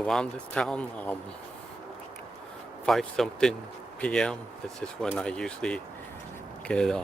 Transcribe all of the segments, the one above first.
around this town, 5 something p.m. This is when I usually get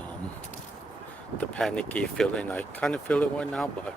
the panicky feeling. I kind of feel it right now, but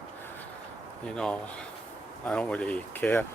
you know, I don't really care.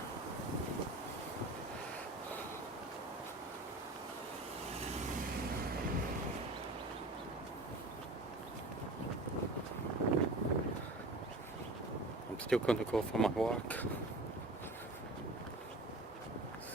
I'm still going to go for my walk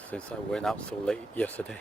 since I went out so late yesterday.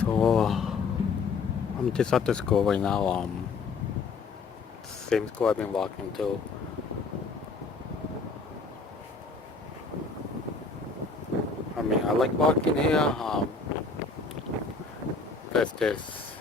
So I'm just at the school right now. Same school I've been walking to. I mean, I like walking here. There's this,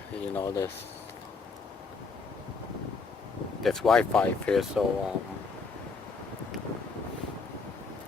there's Wi-Fi here, so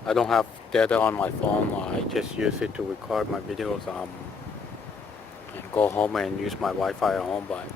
I don't have data on my phone. I just use it to record my videos. And go home and use my Wi-Fi at home. But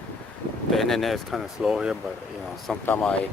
the internet is kind of slow here. But sometimes I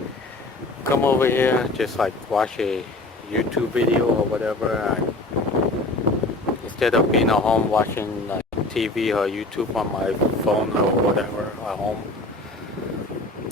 come over here, just like watch a YouTube video or whatever, and instead of being at home watching like TV or YouTube on my phone or whatever at home,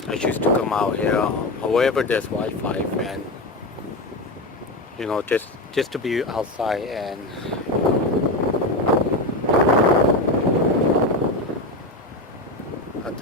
I choose to come out here. However, there's Wi-Fi, and just to be outside and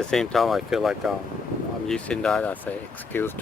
same time, I feel like I'm using that as an excuse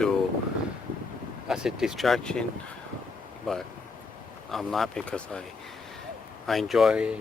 as a distraction, but I'm not because I enjoy.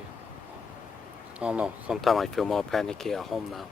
I don't know. Sometimes I feel more panicky at home now.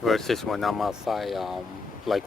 Versus when I'm outside, like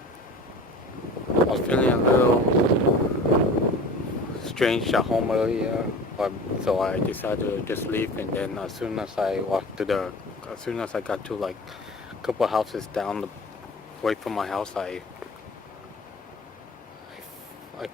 I was feeling a little strange at home earlier, so I decided to just leave. And then as soon as as soon as I got to like a couple houses down away from my house, I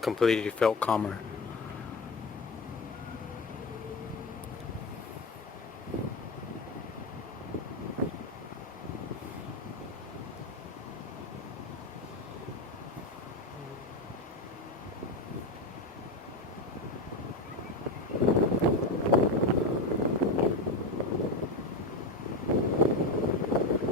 completely felt calmer.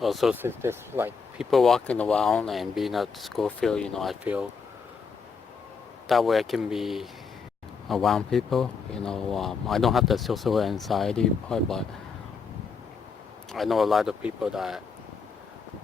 Also, since there's like people walking around and being at the school field, I feel that way I can be around people. I don't have the social anxiety part, but I know a lot of people that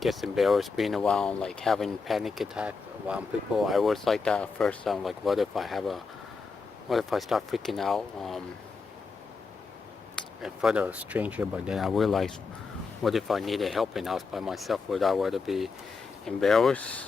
gets embarrassed being around, like having panic attacks around people. I was like that at first. I'm like, what if I start freaking out in front of a stranger? But then I realized, what if I needed help and I was by myself? Would I rather be embarrassed,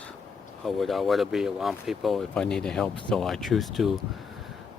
or would I rather be around people if I needed help? So I choose to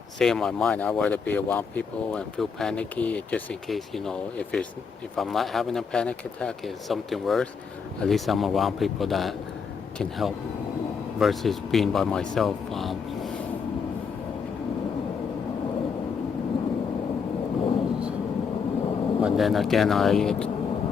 say in my mind, I'd rather be around people and feel panicky, just in case, if I'm not having a panic attack, it's something worse. At least I'm around people that can help versus being by myself. But then again, I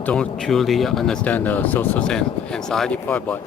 don't truly understand the social anxiety part, but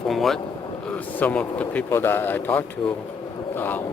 from what some of the people that I talk to, um,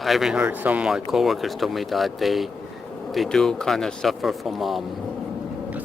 I even heard some of my coworkers told me that they do kind of suffer from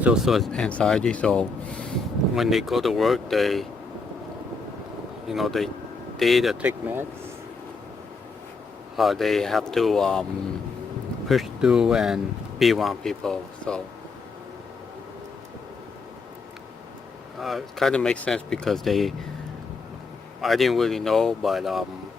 social anxiety. So when they go to work, you know, they they either take meds, or they have to push through and be around people. So it kind of makes sense because I didn't really know, but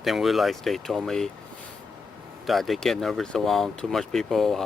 then realized they told me that they get nervous around too much people.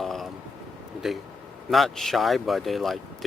They not shy, but they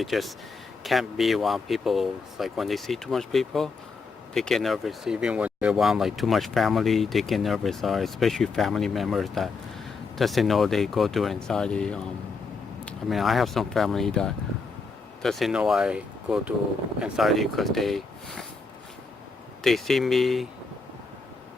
just can't be around people. It's like when they see too much people, they get nervous. Even when they're around like too much family, they get nervous. Especially family members that doesn't know they go through anxiety. I mean, I have some family that doesn't know I go through anxiety because they see me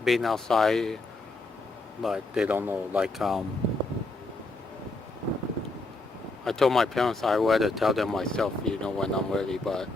being outside, but they don't know. Like I told my parents I rather tell them myself, when I'm ready, but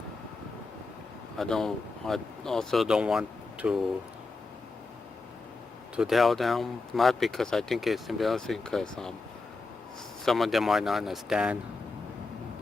I also don't want to tell them, not because I think it's embarrassing, because some of them might not understand,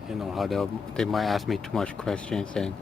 how they might ask me too much questions, and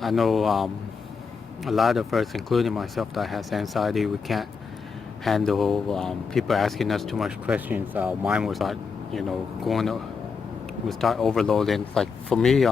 I know a lot of us, including myself, that has anxiety, we can't handle people asking us too much questions. Mine was like, we start overloading. Like for me,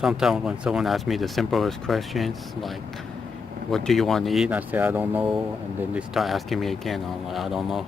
sometimes when someone asks me the simplest questions, like, what do you want to eat? And I say, I don't know. And then they start asking me again. I'm like, I don't know.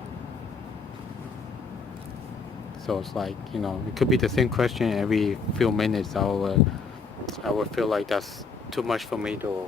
So it's like, it could be the same question every few minutes. I would feel like that's too much for me to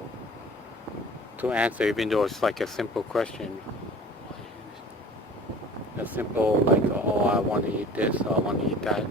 answer, even though it's like a simple question. A simple, like, oh, I want to eat this, or I want to eat that.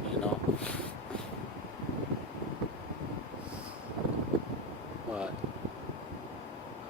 But,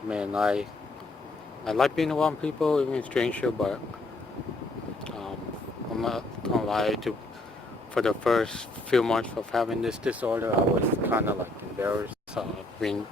I mean, I like being around people, even stranger, but um, I'm not gonna lie, for the first few months of having this disorder, I was kind of like embarrassed. When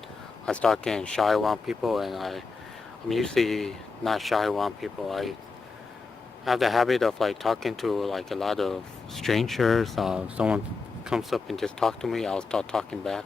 I start getting shy around people, and I'm usually not shy around people. I have the habit of like talking to like a lot of strangers. Someone comes up and just talk to me, I'll start talking back.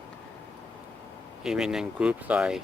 Even in groups, I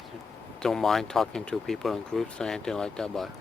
don't mind talking to people in groups or anything like that, but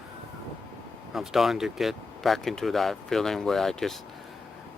I'm starting to get back into that feeling where I just,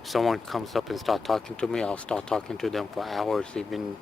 someone comes up and start talking to me, I'll start talking to them for hours even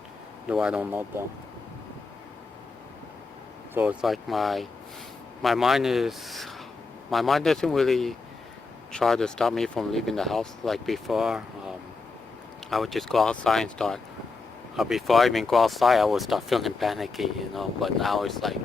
though I don't know them. So it's like my mind is, my mind doesn't really try to stop me from leaving the house like before. I would just go outside and start, before I even go outside, I would start feeling panicky, but now it's like,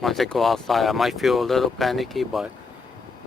once I go outside, I might feel a little panicky, but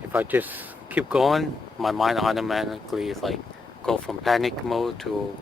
if I just keep going, my mind automatically is like, go from panic mode to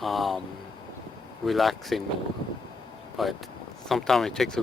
um, relaxing mode. But sometimes it takes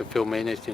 a few minutes,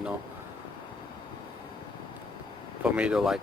for me to like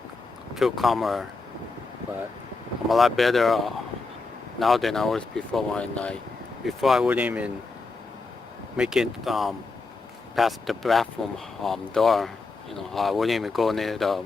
feel calmer. But I'm a lot better now than I was before. Before I wouldn't even make it past the bathroom door. I wouldn't even go near the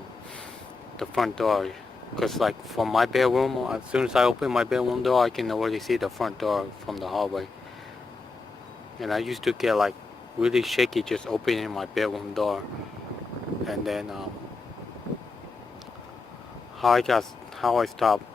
front door, because like from my bedroom, as soon as I open my bedroom door, I can already see the front door from the hallway. And I used to get like really shaky just opening my bedroom door. And then how I stopped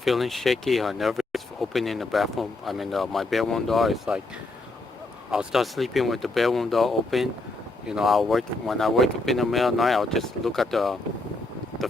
feeling shaky or nervous opening the bathroom, my bedroom door, is like I'll start sleeping with the bedroom door open. When I wake up in the middle of the night, I'll just look at the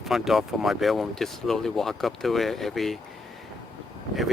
front door for my bedroom, just slowly walk up to it every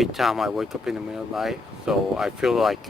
time I wake up in the middle of the night. So I feel like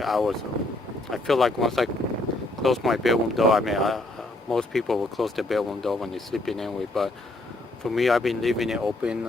once I close my bedroom door, most people will close the bedroom door when they're sleeping anyway, but for me, I've been leaving it open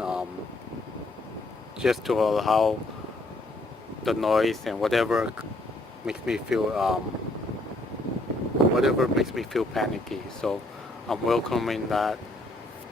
just to allow the noise and makes me feel whatever makes me feel panicky. So I'm welcoming that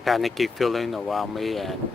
panicky feeling around me, and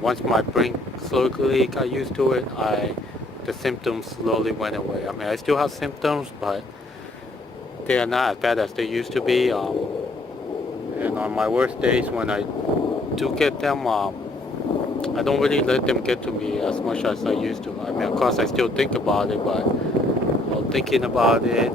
once my brain slowly got used to it, the symptoms slowly went away. I still have symptoms, but they are not as bad as they used to be. And on my worst days, when I do get them, I don't really let them get to me as much as I used to. Of course, I still think about it, but thinking about it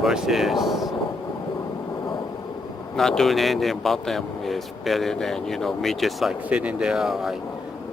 versus not doing anything about them is better than me just like sitting there like,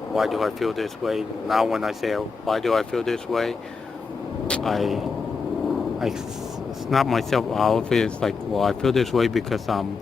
why do I feel this way? Now when I say why do I feel this way, I snap myself out of it. It's like, well, I feel this way because I'm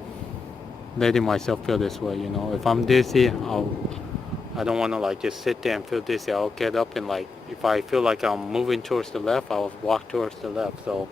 letting myself feel this way. If I'm dizzy, I don't want to like just sit there and feel dizzy. I'll get up and like, if I feel like I'm moving towards the left, I'll walk towards the left. So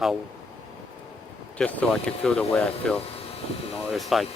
I'll just so I can feel the way I feel. It's like,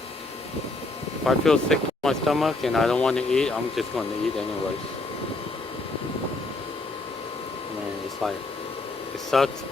if I feel sick to my stomach and I don't want to eat, I'm just going to eat anyways. It's like, it sucks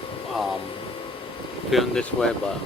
feeling this way, but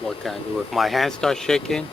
what can I do? If my hands start shaking,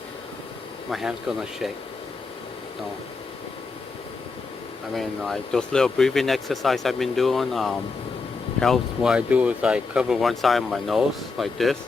my hand's gonna shake. Like those little breathing exercise I've been doing helps. What I do is I cover one side of my nose like this,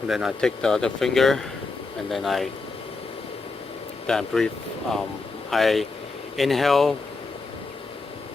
and then I take the other finger, and then I breathe. I inhale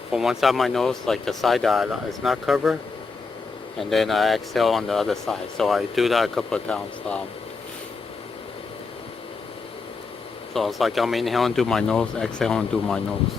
from one side of my nose, like the side that is not covered, and then I exhale on the other side. So I do that a couple of times. So it's like I'm inhaling through my nose, exhaling through my nose.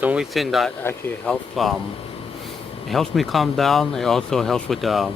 The only thing that actually helps, it helps me calm down. It also helps with the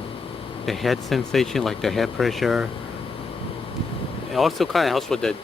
head sensation, like the head pressure. It also kind of helps with the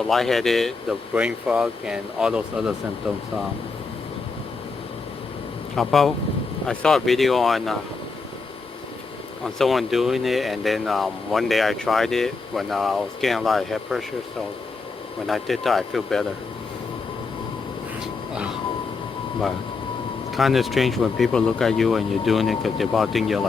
lightheaded, the brain fog, and all those other symptoms. I saw a video on someone doing it, and then one day I tried it when I was getting a lot of head pressure. So when I did that, I feel better. But it's kind of strange when people look at you and you're doing it, because they probably think you're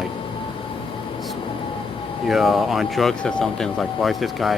on drugs or something. It's like, why is this guy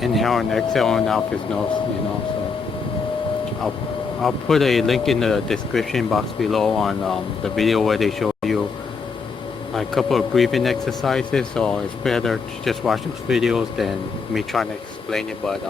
inhaling and exhaling out his nose? So I'll put a link in the description box below on the video where they show you you a couple of breathing exercises, so it's better to just watch those videos than me trying to explain it. But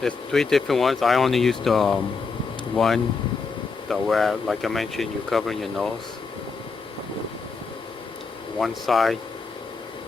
there's 3 different ones. I only use the one the where, like I mentioned, you cover your nose, one side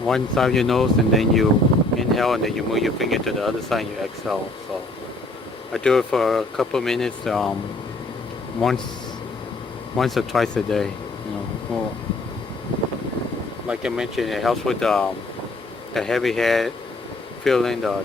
of your nose, and then you inhale, and then you move your finger to the other side and you exhale. So I do it for a couple of minutes, once or twice a day. Well, like I mentioned, it helps with the heavy head feeling, the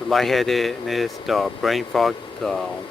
lightheadedness, the brain fog,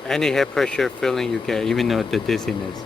any head pressure feeling you get, even though the dizziness.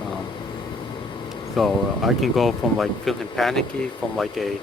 So I can go from like feeling panicky from like a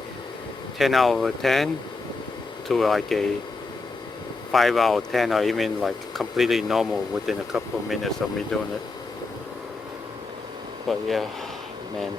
10 out of 10 to like a 5 out of 10, or even like completely normal within a couple of minutes of me doing it. But yeah, man.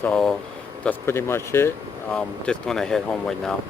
So that's pretty much it. I'm just gonna head home right now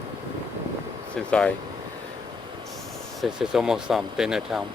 since it's almost dinner time.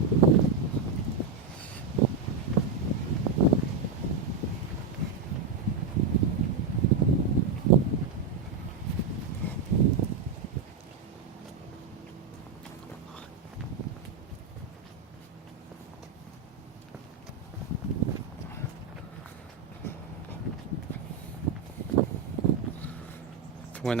When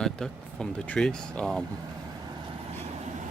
I duck from the trees,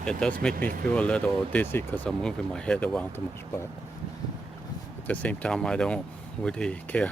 it does make me feel a little dizzy because I'm moving my head around too much, but at the same time I don't really care.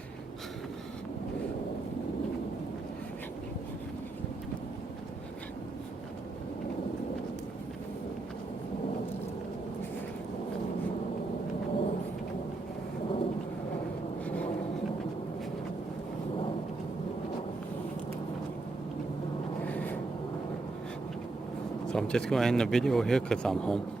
So I'm just going to end the video here because I'm home.